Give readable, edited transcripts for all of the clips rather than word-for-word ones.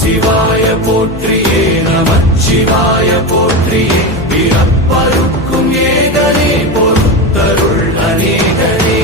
சிவாய போற்றியே நமச்சிவாய போற்றியே பிறப்பருக்கும் ஏகனே பொறுத்தருள் அநேகனே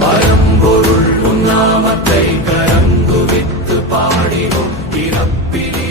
பரம்பொருள் உன்னாமத்தை கரங்குவித்து பாடினோம் பிறப்பிலே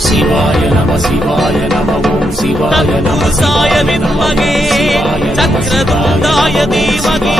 சிவாய நம ஓம் சிவாய நம சாய வித்மகே சக்ரதுண்டாய தீமகி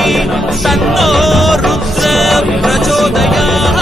தன்னோ ருத்ர பிரச்சோதயாத்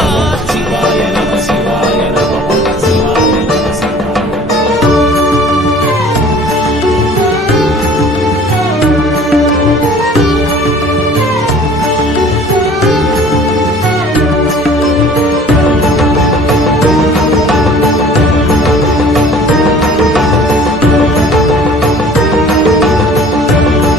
சிவாய நம ஓம் சிவாய நம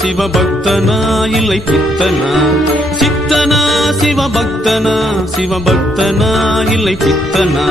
சிவபக்தனா இல்லை பித்தனா சித்தனா சிவபக்தனா சிவபக்தனா இல்லை பித்தனா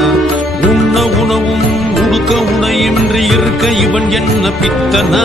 உண்ண உணவும் உடுக்க உடையின்றி இருக்க இவன் என்ன பித்தனா?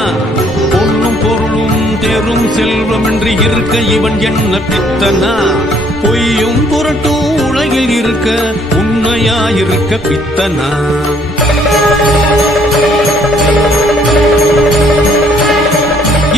பொன்னும் பொருளும் தேரும் செல்வமின்றி இருக்க இவன் என்ன பித்தனா? பொய்யும் புரட்டும் உலகில் இருக்க உண்மையாயிருக்க பித்தனா?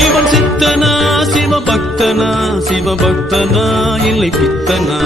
இவன் சித்தனா சிவபக்தனா? சிவபக்தனா இல்லை பித்தனா?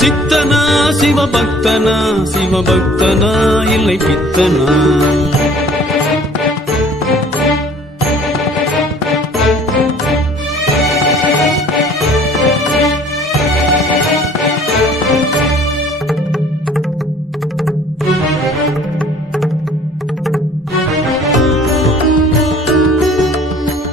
சித்தனா சிவபக்தனா? சிவபக்தனா இல்லை பித்தனா?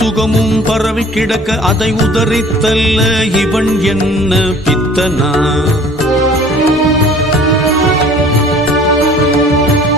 சுகமும் பரவி கிடக்க அதை உதறித்தல்ல இவன் என்ன பித்தனா?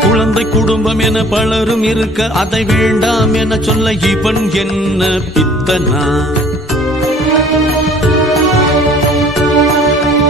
குழந்தை குடும்பம் என பலரும் இருக்க அதை வேண்டாம் என சொல்ல இவன் என்ன பித்தனா?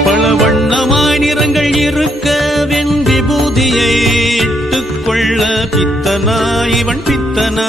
பல வண்ணமாய் நிறங்கள் இருக்க வெண் விபூதியை இட்டுக்கொள்ள பித்தனா? இவன் பித்தனா?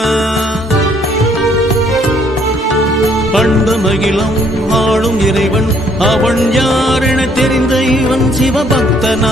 அண்டமகிலம் ஆளும் இறைவன் அவன் யார் என தெரிந்த இவன் சிவபக்தனா?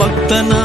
பக்தனா?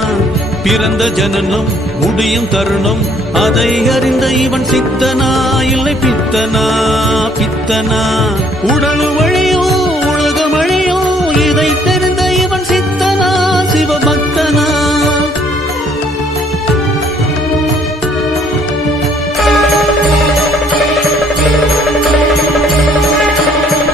பிறந்த ஜனனம் முடியும் தருணம் அதை அறிந்த இவன் சித்தனா இல்லை பித்தனா? பித்தனா? உடலு வழியோ உலகம் அழியோ இதை தெரிந்த இவன் சித்தனா சிவபக்தனா?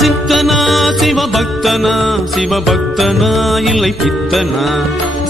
சித்தனா சிவபக்தனா? சிவபக்தனா இல்லை பித்தனா?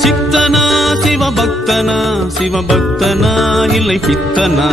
சித்தனா சிவபக்தனா? சிவபக்தனா இல்லை பித்தனா?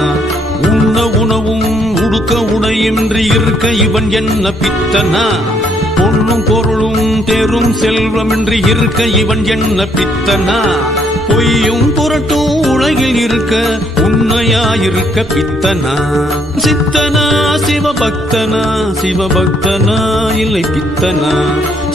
உண்ண உணவும் உடுக்க உடையின்றி இருக்க இவன் என்ன பித்தனா? பொன்னும் பொருளும் தேரும் செல்வமின்றி இருக்க இவன் என்ன பித்தனா? பொய்யும் புரட்டும் உலகில் இருக்க உண்மையாயிருக்க பித்தனா? சித்தனா சிவபக்தனா? சிவபக்தனா இல்லை பித்தனா?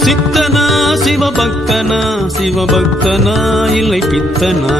சித்தனா சிவபக்தனா? சிவபக்தனா இல்லை பித்தனா?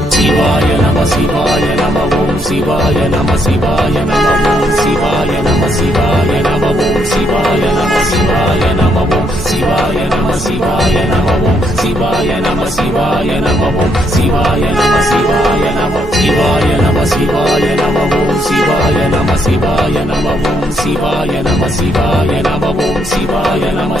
சிவாய நம சிவாய நம ஓம் சிவாய நம சிவாய நம ஓம் சிவாய நம சிவாய நம ஓம் சிவாய நம சிவாய நம ஓம் சிவாய நம சிவாய நம ஓம் சிவாய நம சிவாய நம ஓம் சிவாய நம சிவாய நம சிவாய நம சிவாய நம ஓம் சிவாய நம சிவாய நம ஓம் சிவாய நம சிவாய நம ஓம் சிவாய நம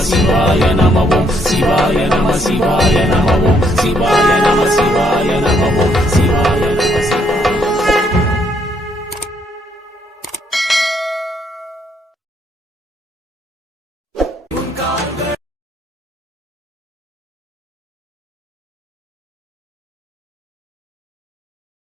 சிவாய நம ஓம் சிவாய நம சிவாய நம ஓம் சிவாய நம சிவாய நம ஓம்